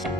Hello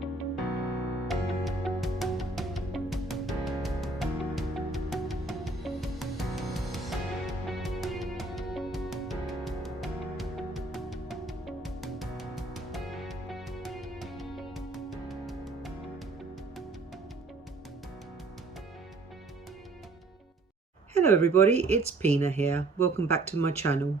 everybody, it's Pina here. Welcome back to my channel.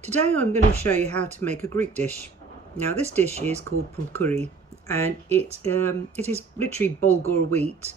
Today I'm going to show you how to make a Greek dish. Now this dish is called Pourgouri and it is literally Bulgur wheat.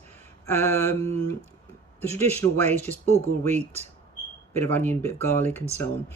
The traditional way is just Bulgur wheat, bit of onion, bit of garlic and so on.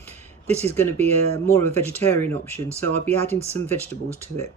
This is going to be more of a vegetarian option, so I'll be adding some vegetables to it.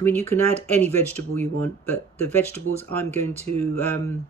I mean, you can add any vegetable you want, but the vegetables I'm going to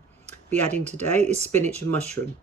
be adding today is spinach and mushroom.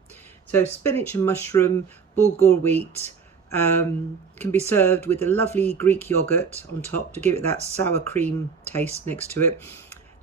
So spinach and mushroom, Bulgur wheat, can be served with a lovely Greek yoghurt on top to give it that sour cream taste next to it.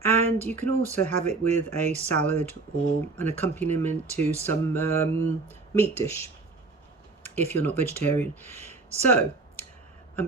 And you can also have it with a salad or an accompaniment to some meat dish if you're not vegetarian. So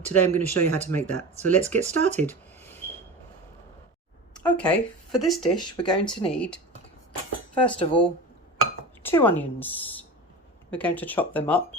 today I'm going to show you how to make that. So let's get started. Okay, for this dish we're going to need, first of all, 2 onions. We're going to chop them up.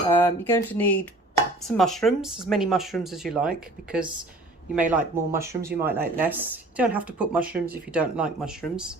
You're going to need some mushrooms, as many mushrooms as you like, because you may like more mushrooms, you might like less. You don't have to put mushrooms if you don't like mushrooms.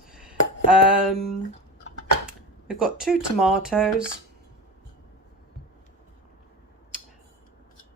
We've got 2 tomatoes,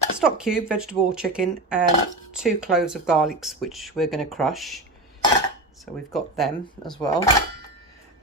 a stock cube, vegetable or chicken, and 2 cloves of garlic, which we're going to crush. So we've got them as well.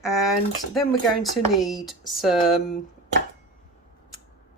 And then we're going to need some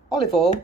olive oil.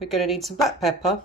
We're going to need some black pepper.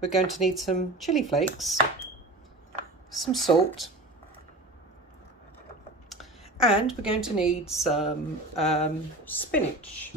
We're going to need some chilli flakes, some salt, and we're going to need some spinach,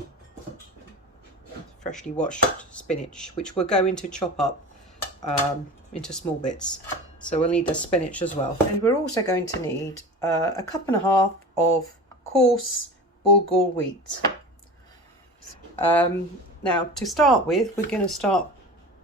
freshly washed spinach, which we're going to chop up into small bits. So we'll need the spinach as well. And we're also going to need 1.5 cups of coarse Bulgur wheat. Now to start with, we're going to start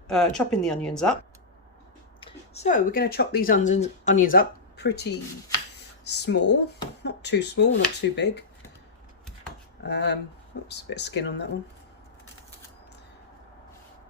chopping the onions up. So we're going to chop these onions up pretty small, not too small, not too big. Oops, a bit of skin on that one.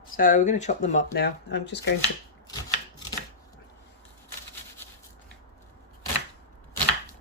So we're going to chop them up now. I'm just going to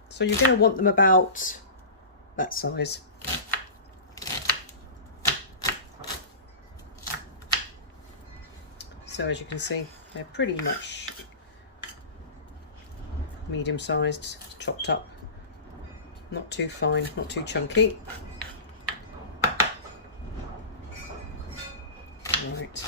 So you're going to want them about that size. So as you can see, they're pretty much medium-sized, chopped up. Not too fine, not too chunky. Right,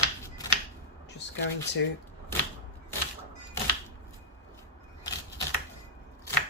just going to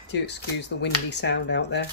do excuse the windy sound out there.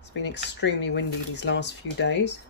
It's been extremely windy these last few days.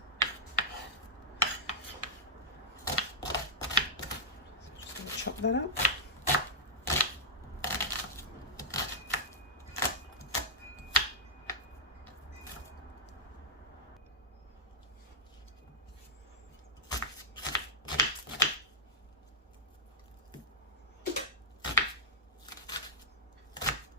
Just going to chop that up.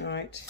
Right,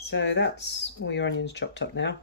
so that's all your onions chopped up now.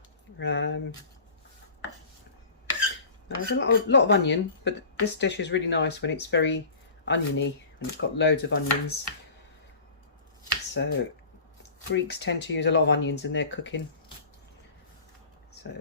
There's a lot of onion, but this dish is really nice when it's very oniony, and it's got loads of onions. So Greeks tend to use a lot of onions in their cooking. So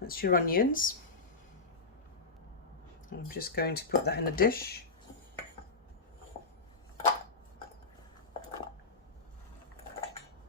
that's your onions. I'm just going to put that in the dish.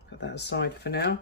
Put that aside for now.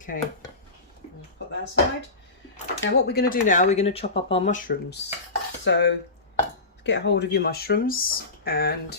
Okay, we'll put that aside. Now what we're going to do now, we're going to chop up our mushrooms. So get a hold of your mushrooms, and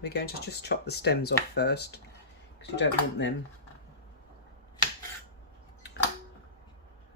we're going to just chop the stems off first, because you don't want them.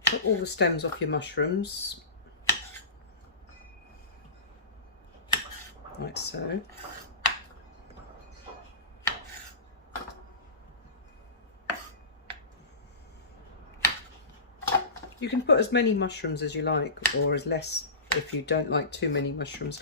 Chop all the stems off your mushrooms, like so. You can put as many mushrooms as you like, or as less if you don't like too many mushrooms.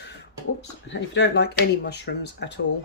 Oops. If you don't like any mushrooms at all,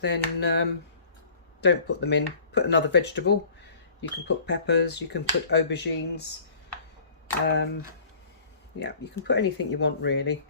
then don't put them in. Put another vegetable. You can put peppers, you can put aubergines. Yeah, you can put anything you want really.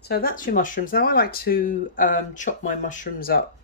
So that's your mushrooms. Now I like to chop my mushrooms up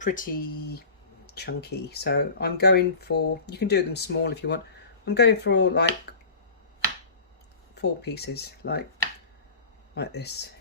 pretty chunky. So I'm going for, you can do them small if you want. I'm going for like 4 pieces, like this.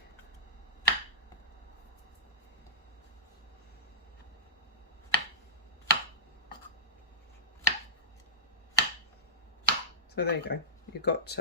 So there you go. You've got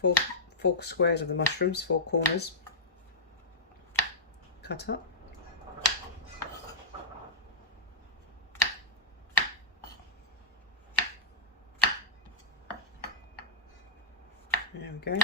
4 squares of the mushrooms, 4 corners cut up. There we go.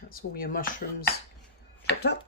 That's all your mushrooms chopped up.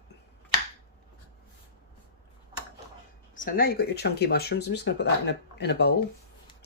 So now you've got your chunky mushrooms. I'm just going to put that in a bowl,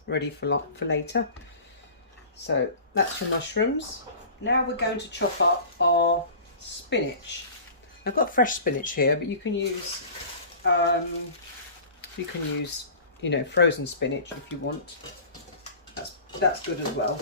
ready for later. So that's your mushrooms. Now we're going to chop up our spinach. I've got fresh spinach here, but you can use you know, frozen spinach if you want. That's good as well.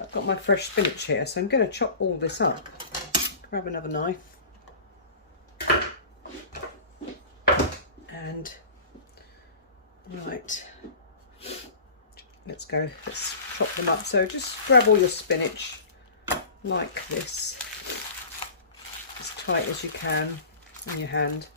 I've got my fresh spinach here, so I'm going to chop all this up. Grab another knife. And right, let's go. Let's chop them up. So just grab all your spinach like this, as tight as you can in your hand,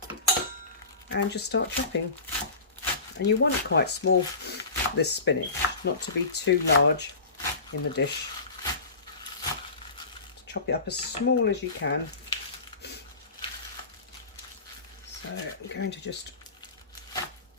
and just start chopping. And you want it quite small, this spinach, not to be too large in the dish. Just chop it up as small as you can. So I'm going to just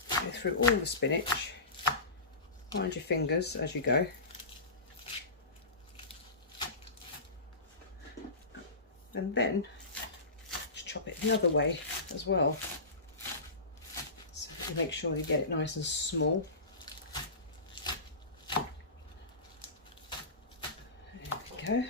go through all the spinach. Mind your fingers as you go. And then just chop it the other way as well. So you make sure you get it nice and small. There we go.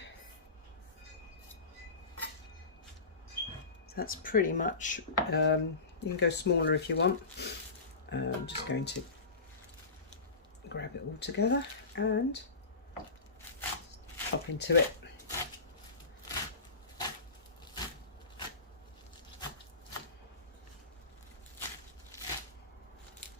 That's pretty much, you can go smaller if you want. I'm just going to grab it all together and chop into it.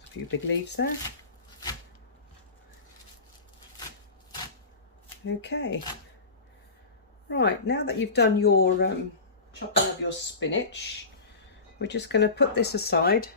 A few big leaves there. Okay. Right, now that you've done your chopping of your spinach, we're just going to put this aside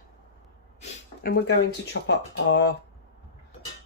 and we're going to chop up our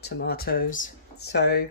tomatoes. So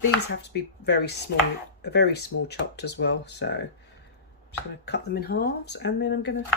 these have to be very small chopped as well. So I'm just going to cut them in halves, and then I'm going to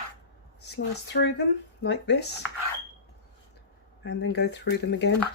slice through them like this and then go through them again.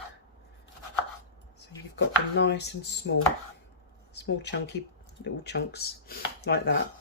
So you've got them nice and small chunky little chunks like that.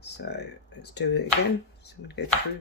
So let's do it again. So I'm going to go through,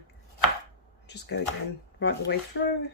just go again right the way through.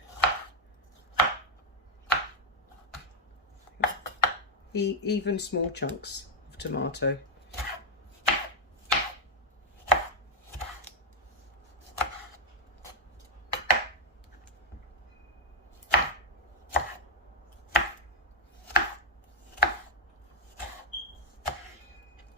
Even small chunks of tomato.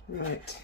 Right,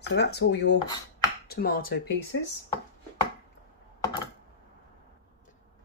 so that's all your tomato pieces.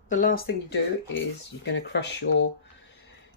The last thing you do is you're going to crush your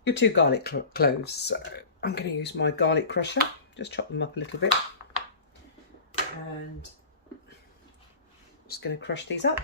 2 garlic cloves. So I'm going to use my garlic crusher, just chop them up a little bit, and just going to crush these up.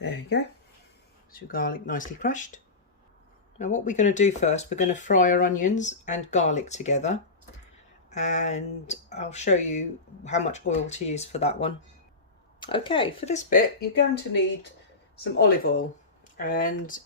There you go. So Some garlic nicely crushed. Now what we're going to do first, we're going to fry our onions and garlic together, and I'll show you how much oil to use for that one. Okay, for this bit you're going to need some olive oil, and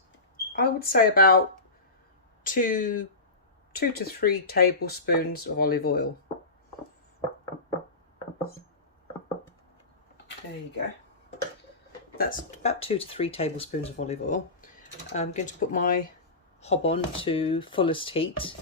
I would say about two to 3 tablespoons of olive oil. There you go. That's about 2 to 3 tablespoons of olive oil. I'm going to put my hob on to fullest heat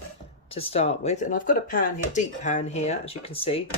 to start with, and I've got a pan here, deep pan here, as you can see.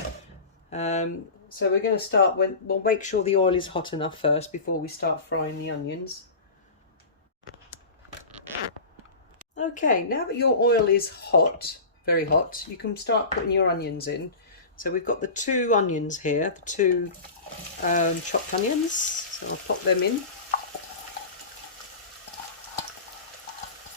So we're going to start we'll make sure the oil is hot enough first before we start frying the onions. Okay, now that your oil is hot, very hot, you can start putting your onions in. So we've got the 2 onions here, the 2 chopped onions. So I'll pop them in.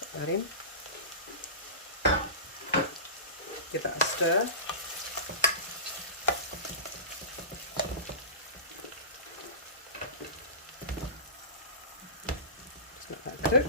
Put that in. Give that a stir. Let that cook.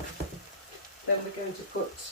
Then we're going to put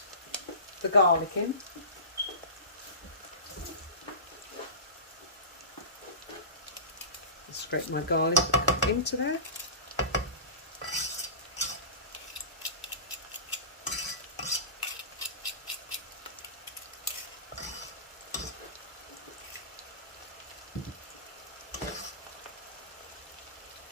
the garlic in. Scrape my garlic into there.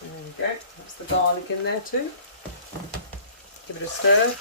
There we go, that's the garlic in there too. Give it a stir.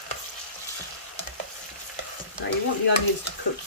Now you want the onions to cook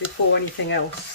before anything else.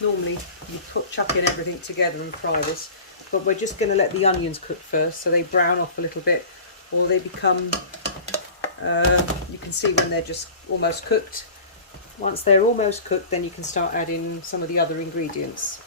Normally you chuck in everything together and fry this, but we're just going to let the onions cook first so they brown off a little bit, or they become, you can see when they're just almost cooked. Once they're almost cooked, then you can start adding some of the other ingredients.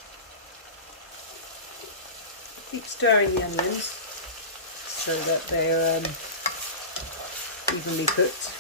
Keep stirring the onions so that they're evenly cooked.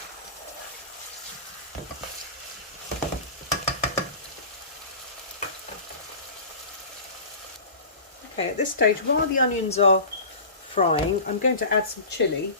Okay, at this stage, while the onions are frying, I'm going to add some chilli.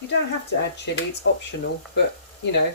You don't have to add chilli, it's optional, but you know,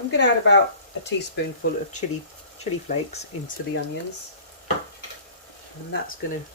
I'm going to add about a teaspoonful of chilli flakes into the onions, and that's going to,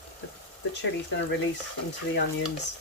the chilli is going to release into the onions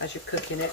as you're cooking it.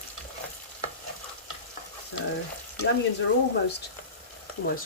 So the onions are almost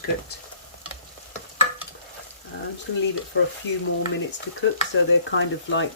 cooked. I'm just going to leave it for a few more minutes to cook so they're kind of like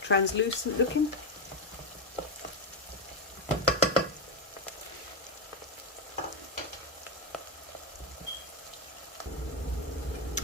translucent looking.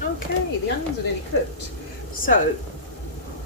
Okay, the onions are nearly cooked. So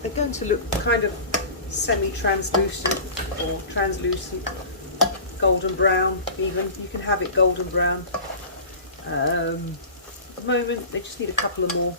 they're going to look kind of semi-translucent or translucent, golden brown even. You can have it golden brown. At the moment they just need a couple of more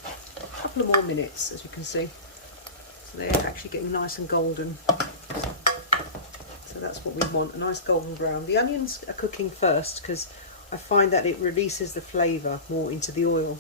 minutes, as you can see. So they're actually getting nice and golden. So that's what we want, a nice golden brown. The onions are cooking first because I find that it releases the flavour more into the oil.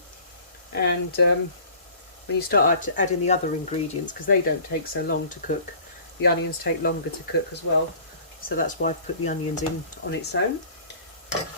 And when you start adding the other ingredients, because they don't take so long to cook, the onions take longer to cook as well. So that's why I've put the onions in on its own.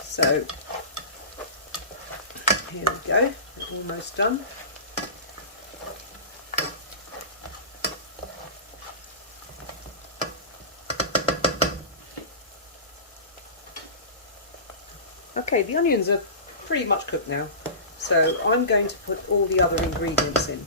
So here we go, we're almost done. Okay, the onions are pretty much cooked now, so I'm going to put all the other ingredients in.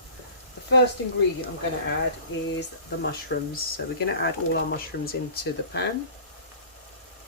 The first ingredient I'm going to add is the mushrooms, so we're going to add all our mushrooms into the pan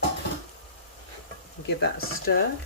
and give that a stir.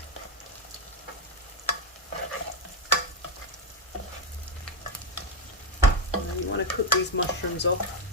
And you want to cook these mushrooms off,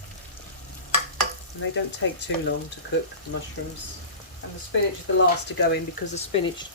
and they don't take too long to cook, the mushrooms. And the spinach is the last to go in because the spinach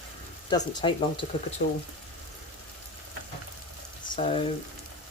doesn't take long to cook at all. So,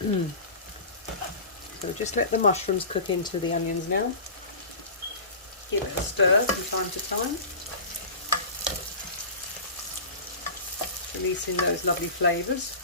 so just let the mushrooms cook into the onions now. Give it a stir from time to time, releasing those lovely flavours.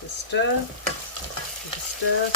So stir, stir.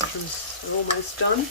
Mushrooms are almost done.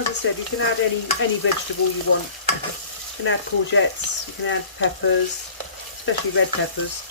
As I said, you can add any vegetable you want. You can add courgettes, you can add peppers, especially red peppers,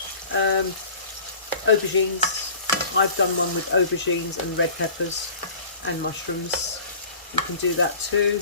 aubergines. I've done one with aubergines and red peppers and mushrooms. You can do that too.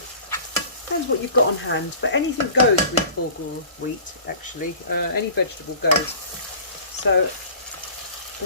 Depends what you've got on hand, but anything goes with bulgur wheat actually. Any vegetable goes. So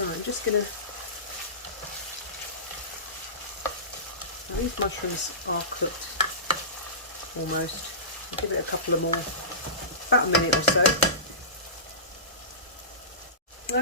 I'm just going to... Now these mushrooms are cooked almost. I'll give it a couple of more, about a minute or so.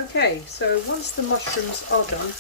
Okay, so once the mushrooms are done,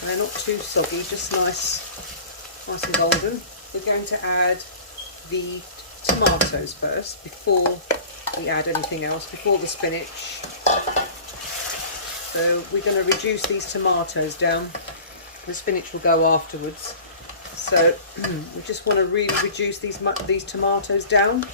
and they're not too soggy, just nice and golden, we're going to add the tomatoes first before we add anything else, before the spinach. So we're going to reduce these tomatoes down. The spinach will go afterwards. So we just want to really reduce these tomatoes down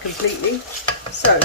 completely. So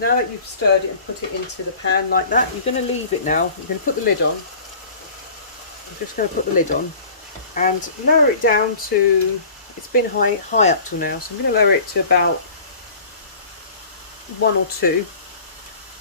now that you've stirred it and put it into the pan like that, you're going to leave it now. You're going to put the lid on. I'm just going to put the lid on and lower it down to, it's been high up till now, so I'm going to lower it to about 1 or 2,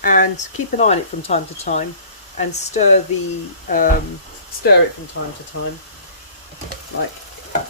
and keep an eye on it from time to time, and stir it from time to time. Like,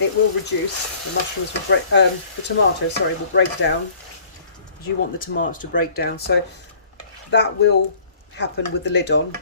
it will reduce, the mushrooms will break, the tomatoes, sorry, will break down, because you want the tomatoes to break down. So that will happen with the lid on.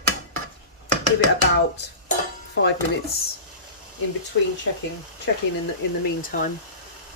Give it about 5 minutes in between checking in the meantime.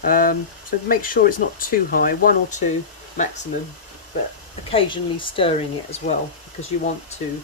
So make sure it's not too high, 1 or 2 maximum, but occasionally stirring it as well, because you want to,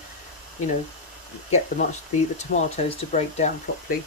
you know, get the tomatoes to break down properly.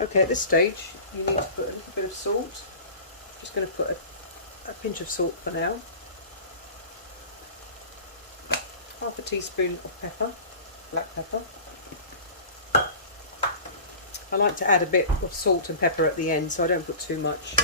Okay, at this stage you need to put a little bit of salt. Just going to put a pinch of salt for now. Half a teaspoon of pepper, black pepper. I like to add a bit of salt and pepper at the end, so I don't put too much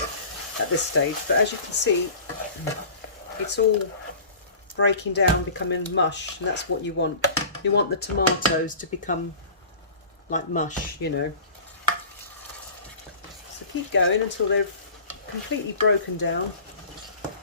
at this stage. But as you can see, it's all breaking down, becoming mush, and that's what you want. You want the tomatoes to become like mush, you know. So keep going until they're completely broken down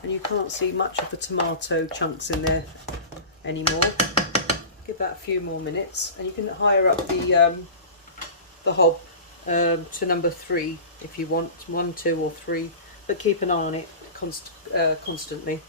and you can't see much of the tomato chunks in there anymore. Give that a few more minutes, and you can higher up the hob to number 3 if you want, 1, 2 or 3, but keep an eye on it constantly.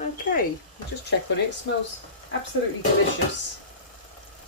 Okay, just check on it. It smells absolutely delicious,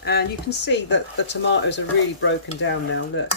and you can see that the tomatoes are really broken down now. Look,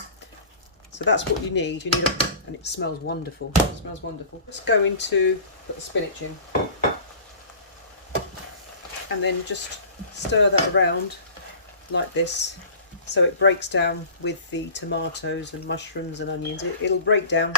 so that's what you need. And it smells wonderful. It smells wonderful. Just going to put the spinach in, and then just stir that around like this, so it breaks down with the tomatoes and mushrooms and onions. It'll break down,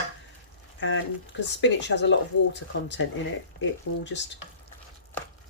and because spinach has a lot of water content in it, it will just,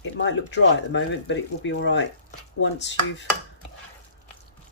it might look dry at the moment, but it will be all right once you've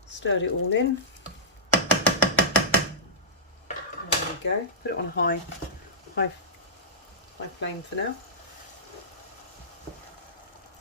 stirred it all in. There we go. Put it on high flame for now.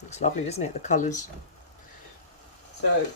Looks lovely, doesn't it? The colours. So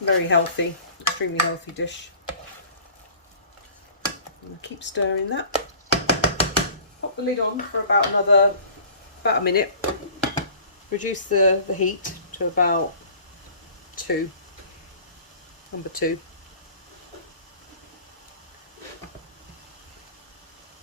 very healthy, extremely healthy dish. And keep stirring that. Pop the lid on for about a minute. Reduce the heat to about 2, number 2.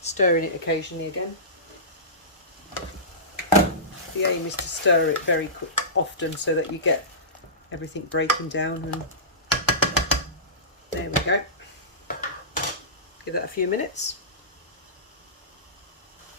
Stirring it occasionally again. The aim is to stir it very often so that you get everything breaking down, and there we go. Give that a few minutes.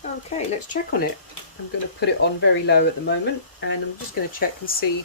Okay, let's check on it. I'm going to put it on very low at the moment, and I'm just going to check and see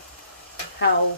how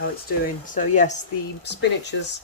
it's doing. So yes, the spinach has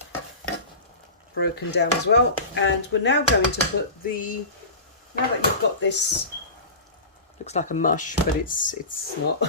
broken down as well, and we're now going to put now that you've got this Looks like a mush, but it's not.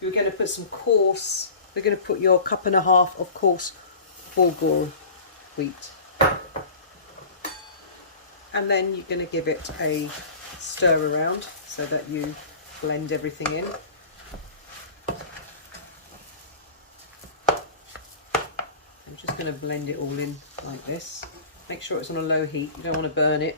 You're going to put some coarse, we're going to put your 1.5 cups of coarse Bulgur wheat. And then you're going to give it a stir around so that you blend everything in. I'm just going to blend it all in like this. Make sure it's on a low heat, you don't want to burn it.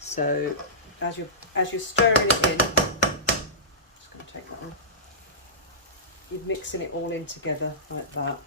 So as you're stirring it in, just going to take that one. You're mixing it all in together like that.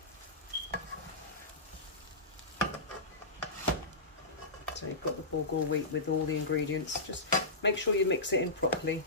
So you've got the Bulgur wheat with all the ingredients. Just make sure you mix it in properly.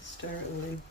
Stir it all in.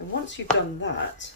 And once you've done that,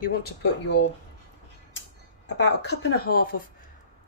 you want to put your about 1.5 cups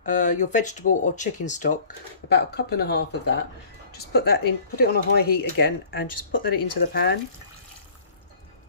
of your vegetable or chicken stock, about 1.5 cups of that. Just put that in, put it on a high heat again, and just put that into the pan.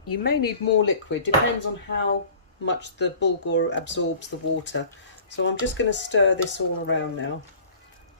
You may need more liquid, depends on how much the Bulgur absorbs the water. So I'm just going to stir this all around now,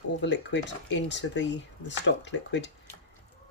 all the liquid into the stock liquid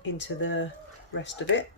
into the rest of it.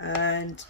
And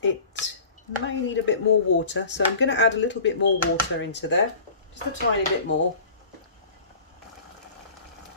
it may need a bit more water, so I'm going to add a little bit more water into there, just a tiny bit more.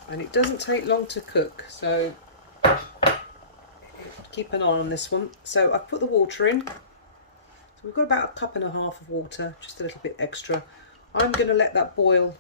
And it doesn't take long to cook, so keep an eye on this one. So I've put the water in. So we've got about 1.5 cups of water, just a little bit extra. I'm going to let that boil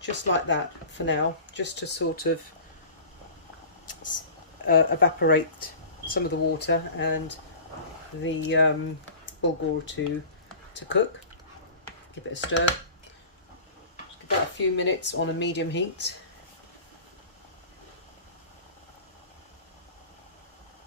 just like that for now, just to sort of evaporate some of the water and the Bulgur to cook. Give it a stir. Just give that a few minutes on a medium heat.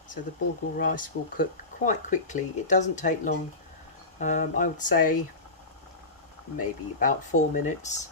So the Bulgur rice will cook quite quickly. It doesn't take long. I would say maybe about 4 minutes.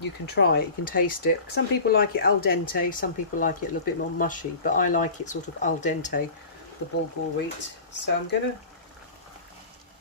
You can try it, you can taste it. Some people like it al dente, some people like it a little bit more mushy, but I like it sort of al dente, the Bulgur wheat. So I'm going to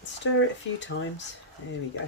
stir it a few times. There we go.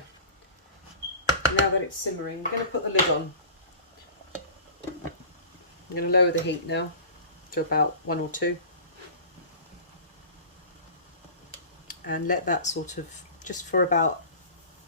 Now that it's simmering, I'm going to put the lid on. I'm going to lower the heat now to about 1 or 2 and let that sort of just for about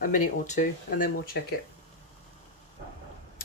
a minute or 2, and then we'll check it.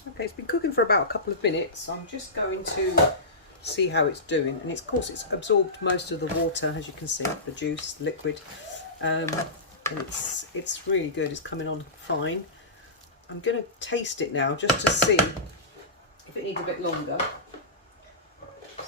Okay, it's been cooking for about a couple of minutes. I'm just going to see how it's doing, and of course it's absorbed most of the water, as you can see, the juice, the liquid, and it's really good. It's coming on fine. I'm going to taste it now just to see if it needs a bit longer.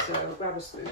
So I'll grab a spoon.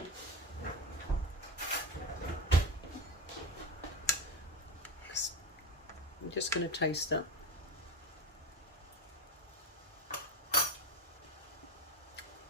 I'm just going to taste that.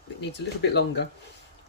It needs a little bit longer.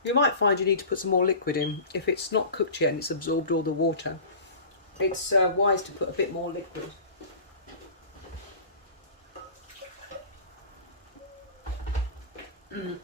You might find you need to put some more liquid in. If it's not cooked yet and it's absorbed all the water, it's wise to put a bit more liquid.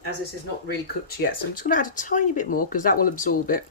As this is not really cooked yet, so I'm just going to add a tiny bit more because that will absorb it,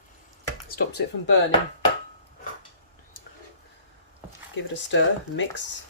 stops it from burning. Give it a stir, mix,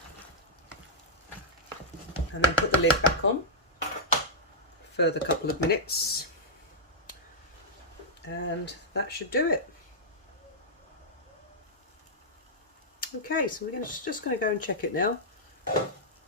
and then put the lid back on. Further couple of minutes, and that should do it. Okay, so we're just going to go and check it now.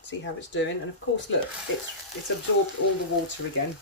See how it's doing, and of course look, it's absorbed all the water again,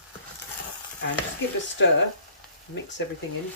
and just give it a stir, mix everything in,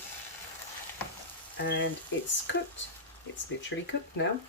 and it's cooked. It's literally cooked now.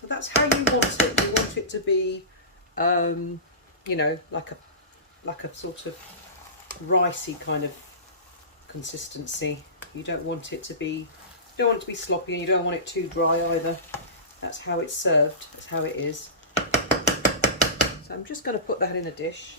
So that's how you want it. You want it to be you know, like a sort of ricey kind of consistency. You don't want it to be sloppy, and you don't want it too dry either. That's how it's served, that's how it is. So I'm just going to put that in a dish.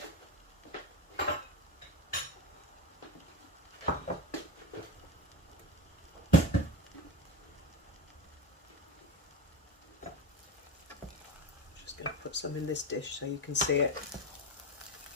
Just going to put some in this dish so you can see it,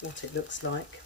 what it looks like.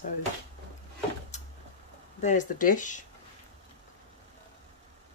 So there's the dish.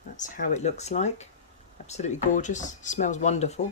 That's how it looks like. Absolutely gorgeous, smells wonderful.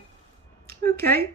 Okay,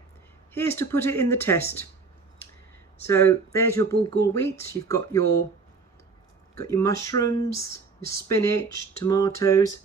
here's to put it in the test. So there's your bulgur wheat. You've got your mushrooms, your spinach, tomatoes.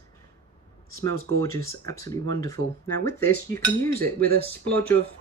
Smells gorgeous, absolutely wonderful. Now with this, you can use it with a splodge of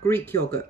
Greek yogurt,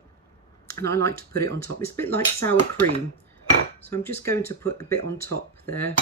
and I like to put it on top. It's a bit like sour cream, so I'm just going to put a bit on top there.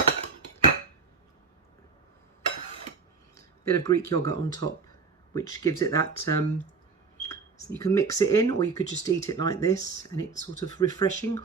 Bit of Greek yogurt on top, which gives it that, you can mix it in, or you could just eat it like this, and it's sort of refreshing.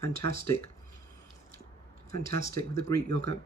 Fantastic. Fantastic with the Greek yogurt.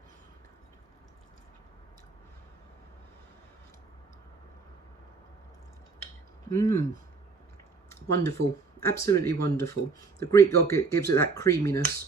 Wonderful, absolutely wonderful. The Greek yogurt gives it that creaminess.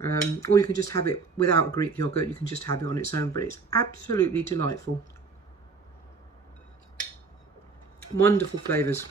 Or you can just have it without Greek yogurt, you can just have it on its own, but it's absolutely delightful. Wonderful flavours.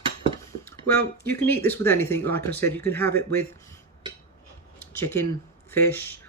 Well, you can eat this with anything, like I said. You can have it with chicken, fish,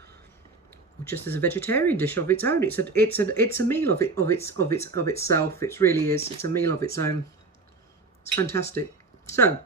or just as a vegetarian dish of its own. It's a meal of itself. It really is. It's a meal of its own. It's fantastic. So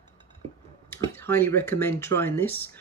I highly recommend trying this.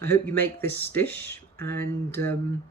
I hope you make this dish, and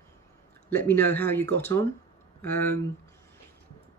let me know how you got on.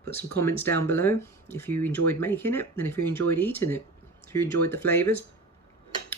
Put some comments down below if you enjoyed making it, and if you enjoyed eating it, if you enjoyed the flavours.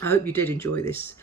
I hope you did enjoy this,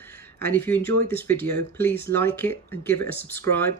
and if you enjoyed this video, please like it and give it a subscribe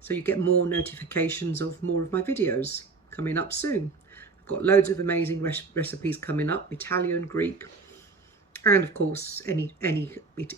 so you get more notifications of more of my videos coming up soon. I've got loads of amazing recipes coming up, Italian, Greek, and of course any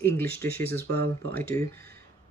English dishes as well that I do,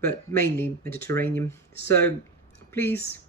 but mainly Mediterranean. So please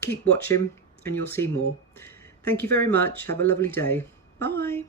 keep watching and you'll see more. Thank you very much. Have a lovely day. Bye.